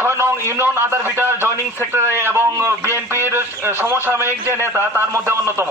ছয় নং union আদারভিটার joining সেক্টরে এবং বিএনপির সমসাময়িক যে নেতা তার মধ্যে অন্যতম।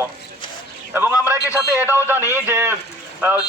এবং আমরা একই সাথে এটাও জানি যে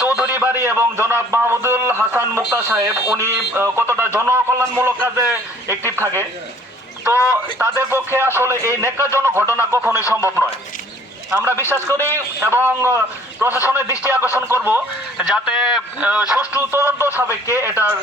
চৌধুরী বাড়ি এবং জনাব মাহমুদুল হাসান মুক্তা সাহেব উনি কতটা জনকল্যাণমূলক কাজে অ্যাক্টিভ থাকে। তো তাদের পক্ষে আসলে এই ন্যাক্কারজনক ঘটনা কখনোই সম্ভব নয়। আমরা বিশ্বাস করি এবং প্রশাসনের দৃষ্টি আকর্ষণ করব যাতে সুষ্ঠু তদন্ত সাপেক্ষে এটার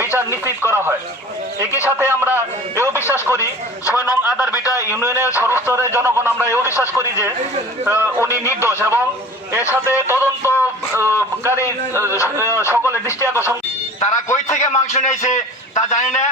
বিচার নিশ্চিত করা হয়। একই সাথে আমরা এও বিশ্বাস করি ৬ নং আদারভিটা ইউনিয়নের সর্বস্তরের জনগণ আমরা এও বিশ্বাস করি যে উনি নির্দোষ এবং এর সাথে তদন্তকারী সকলের দৃষ্টি আকর্ষণ। তারা কই থেকে মাংস নিয়েছে তা জানি না।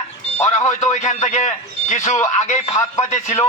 ওরা হয়তো ওইখান থেকে কিছু আগেই ফাঁদ পাতেছিল,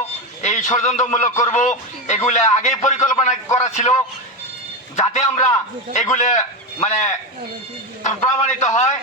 এই ষড়যন্ত্রমূলক করব এগুলো আগেই পরিকল্পনা করা ছিল, যাতে আমরা এগুলো মানে প্রমাণিত হয়।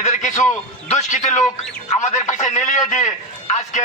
এদের কিছু দুষ্কৃতী লোক আমাদের পিছে নেলিয়ে দিয়ে আজকে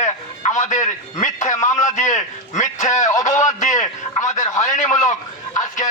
আমাদের মিথ্যে মামলা দিয়ে মিথ্যে অপবাদ দিয়ে আমাদের হয়রানিমূলক আজকে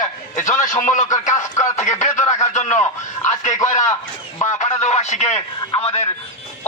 জনসম্মূলকের কাজ করা থেকে বিরত রাখার জন্য আজকে কয়রা বা পাটাদবাসীকে আমাদের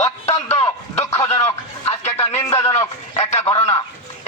অত্যন্ত দুঃখজনক আজকে একটা নিন্দাজনক একটা ঘটনা।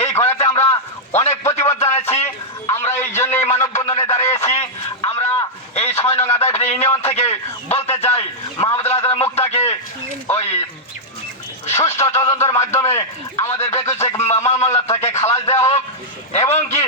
এই ঘটনাতে আমরা অনেক প্রতিবাদ জানাচ্ছি। আমরা এই জন্যই মানববন্ধনে দাঁড়িয়েছি। আমরা এই ৬ নং আদারভিটা ইউনিয়ন থেকে বলতে চাই মাহমুদুল হাসান মুক্তাকে ওই সুষ্ঠু তদন্তের মাধ্যমে আমাদের বেকুচেক মামলা থেকে খালাস দেওয়া হোক এবং কি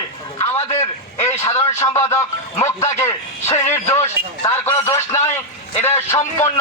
আমাদের এই সাধারণ সম্পাদক মুক্তাকে সে নির্দোষ, তার কোনো দোষ নাই। এটা সম্পূর্ণ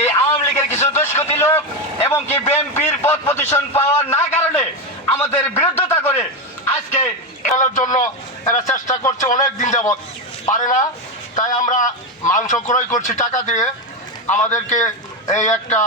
এই আওয়ামী লীগের কিছু দুষ্কৃতী লোক এবং কি বিএনপির পদ প্রতিষ্ঠান পাওয়ার না কারণে আমাদের বিরোধিতা করে আজকে এর জন্য এরা চেষ্টা করছে অনেক দিন যাবৎ, পারে না। তাই আমরা মাংস ক্রয় করছি টাকা দিয়ে। আমাদেরকে এই একটা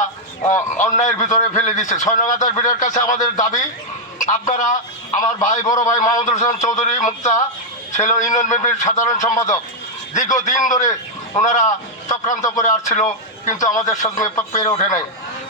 অন্যায়ের ভিতরে ফেলে দিচ্ছে। ৬ নং আদারভিটার কাছে আমাদের দাবি, আপনারা আমার ভাই বড় ভাই মাহমুদুল হাসান চৌধুরী মুক্তা ছিল ইউনিয়ন বিএনপির সাধারণ সম্পাদক। দীর্ঘদিন ধরে ওনারা চক্রান্ত করে আসছিল, কিন্তু আমাদের সাথে পেরে ওঠে নাই।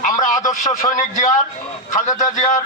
আমরা আদর্শ সৈনিক জিয়ার, খালেদা জিয়ার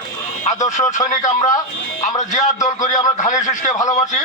আদর্শ সৈনিক। আমরা জিয়ার দল করি, আমরা ধানের শীষকে ভালোবাসি।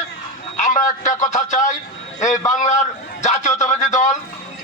আমরা একটা কথা চাই, এই বাংলার জাতীয়তাবাদী দল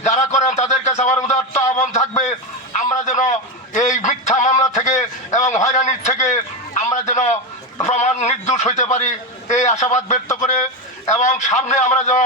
যারা করেন তাদের কাছে আমার উদাত্ত আহ্বান থাকবে, আমরা যেন এই মিথ্যা মামলা থেকে এবং হয়রানির থেকে আমরা যেন প্রমাণ নির্দোষ হইতে পারি এই আশাবাদ ব্যক্ত করে, এবং সামনে আমরা যেন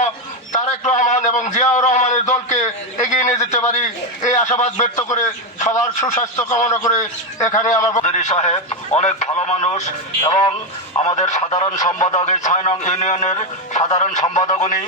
তারেক রহমান এবং জিয়াউর রহমানের দলকে এগিয়ে নিয়ে যেতে পারি এই আশাবাদ ব্যক্ত করে সবার সুস্বাস্থ্য কামনা করে এখানে আমার সাহেব অনেক ভালো মানুষ এবং আমাদের সাধারণ সম্পাদক এই ৬ নং ইউনিয়নের সাধারণ সম্পাদক উনি,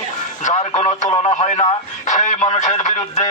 যার কোনো তুলনা হয় না। সেই মানুষের বিরুদ্ধে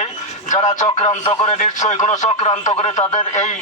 যারা চক্রান্ত করে, নিশ্চয়ই কোনো চক্রান্ত করে তাদের এই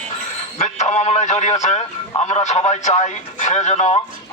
মিথ্যা মামলায় জড়িয়েছে। আমরা সবাই চাই সে যেন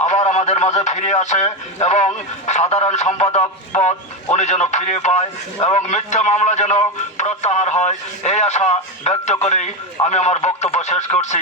আবার আমাদের মাঝে ফিরে আসে এবং সাধারণ সম্পাদক পদ উনি যেন ফিরে পায় এবং মিথ্যা মামলা যেন প্রত্যাহার হয়, এই আশা ব্যক্ত করেই আমি আমার বক্তব্য শেষ করছি।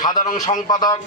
সাধারণ সম্পাদক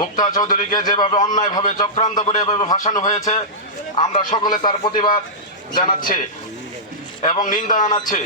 মুক্তা চৌধুরীকে যেভাবে অন্যায়ভাবে চক্রান্ত করে এভাবে ভাসানো হয়েছে, আমরা সকলে তার প্রতিবাদ জানাচ্ছি এবং নিন্দা জানাচ্ছি।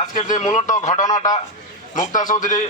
আজকের যে মূলত ঘটনাটা, মুক্তা চৌধুরী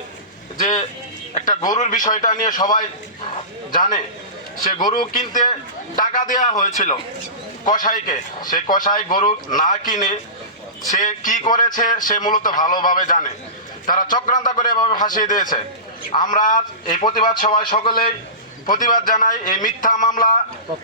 যে একটা গরুর বিষয়টা নিয়ে সবাই জানে, সে গরু কিনতে টাকা দেওয়া হয়েছিল কসাইকে। সে কসাই গরু না কিনে সে কি করেছে সে মূলত ভালোভাবে জানে। তারা চক্রান্ত করে এভাবে ফাঁসিয়ে দিয়েছে। আমরা এই প্রতিবাদ সবাই সকলেই প্রতিবাদ জানাই। এই মিথ্যা মামলা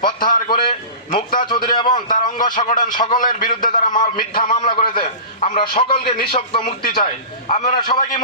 প্রত্যাহার করে মুক্তা চৌধুরী এবং তার অঙ্গ সংগঠন সকলের বিরুদ্ধে যারা মিথ্যা মামলা করেছে, আমরা সকলকে নিঃশর্ত মুক্তি চাই। আপনারা সবাইকে